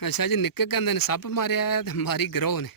अच्छा जी निक्के कहते ने सप मारिया है ते मारी ग्रोह ने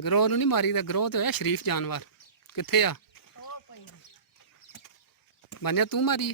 ग्रोह नहीं मारी तो ग्रोह तो है शरीफ जानवर कित्थे आ मानिया तू मारी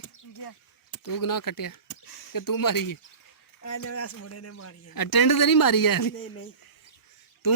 तू गनाह कट्टिया कि तू मारी टेंड तो नहीं मारी है तू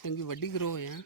चंगी वड्डी ग्रोह है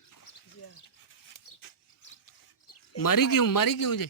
मारी क्यों जे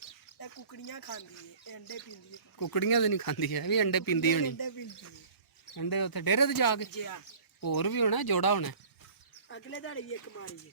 कुकड़ियां खांदी है अंडे पींदी है कुकड़ियां तो नहीं खांदी है भी अंडे पींदी होनी अंडे उत्थे डेरे ते जाके होर भी होना जोड़ा होना अगले दाड़े भी एक मारी है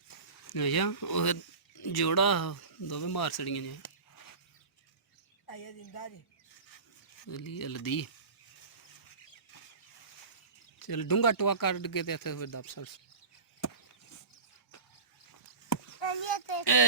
अच्छा ओह जोड़ा दोवे मार छड़ियां ने आया जिंदा जी हल्दी चल डूंगा टुआ कर के ते फिर दब सड़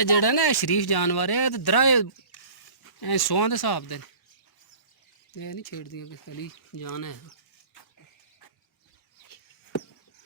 जेड़ा ना शरीफ जानवर है ते दराए ऐ सोहां दे हिसाब दे ये नहीं छेड़दियां किस खाली जान है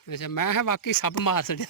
अच्छा मैं है वाकई सप मार छड़िया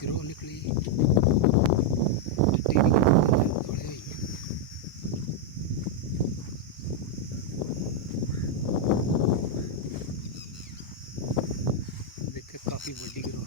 ग्रोह निकली देखे काफी बड़ी ग्रोह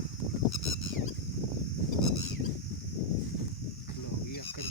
लोग आकर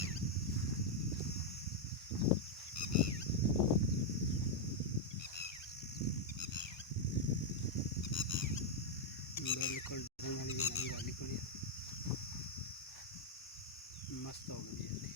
बिल्कुल डरने वाली गाली पड़ी मस्त हो गई जल्दी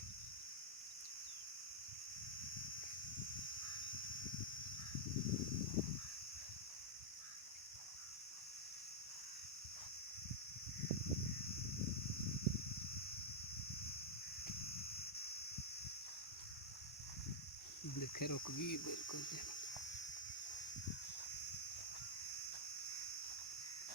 देखे रुक गई बिल्कुल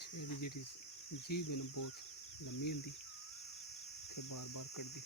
छेड़ी जी जीभ है ना बहुत लम्मी होंगी फिर बार बार कटती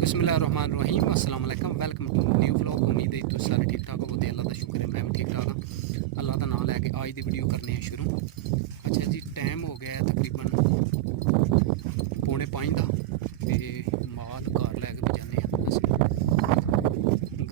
बिस्मिल्लाहिर्रहमानिर्रहीम अस्सलाम वालेकुम वेलकम टू न्यू व्लॉग उम्मीद है तुम सारे ठीक ठाक हो अल्लाह का शुक्र है मैं भी ठीक ठाक हाँ अल्लाह का नाम लैके आज की वीडियो करने हैं शुरू अच्छा जी टाइम हो गया है तकरीबन 4:45 का तो माल घर लैके बजाने अस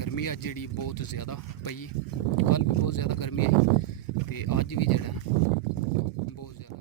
गर्मी अज जी बहुत ज़्यादा पई कल भी बहुत ज़्यादा गर्मी आई तो अज भी जरा बहुत ज़्यादा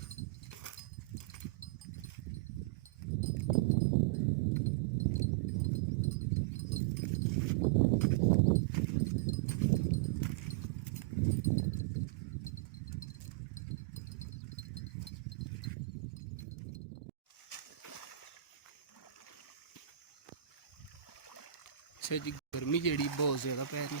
अच्छा जी गर्मी जी बहुत ज़्यादा पै रही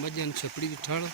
मजन छपड़ी की ठड़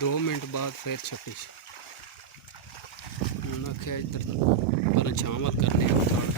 2 मिनट बाद फिर छपड़ी उन्हें आख्या इधर पर छां वाल करने थोड़ा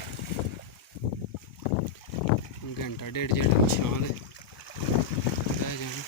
घंटा डेढ़ जो छां दे रह जाने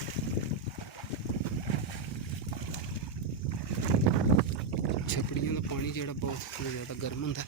छपड़ियों का पानी जो बहुत ज़्यादा गर्म होंगे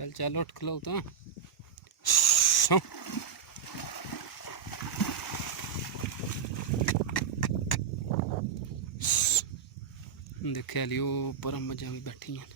चल चल उठ खलो तो देखा लियो पर मजा भी बैठी हैं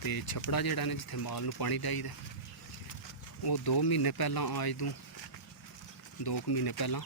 तो छपड़ा जोड़ा ने जिथे माल में पानी चाहिए वो 2 महीने पहला आज तू 2 महीने पहला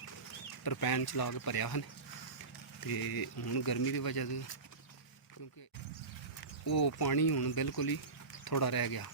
टरपैन चला के भरिया हन तो हूँ गर्मी की वजह से क्योंकि वो पानी हूँ बिल्कुल ही थोड़ा रह गया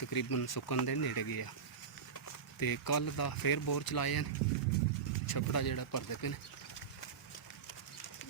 तकरीबन सुकन दे नेड़े गया तो कल का फिर बोर चलाए हैं छपड़ा जोड़ा भरते पे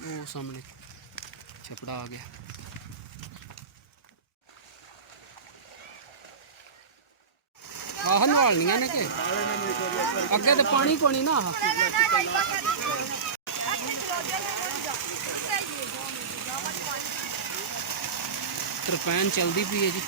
वो सामने छपड़ा आ गया ਆਹ ਨਵਾਲਣੀਆਂ ਨੇ ਕਿ ਅੱਗੇ ਤੇ ਪਾਣੀ ਕੋਣੀ ਨਾ ਆਹ ਤਰਪੈਨ ਚਲਦੀ ਪਈ ਹੈ ਜੀ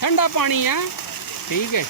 ਠੰਡਾ ਪਾਣੀ ਹੈ ਠੀਕ ਹੈ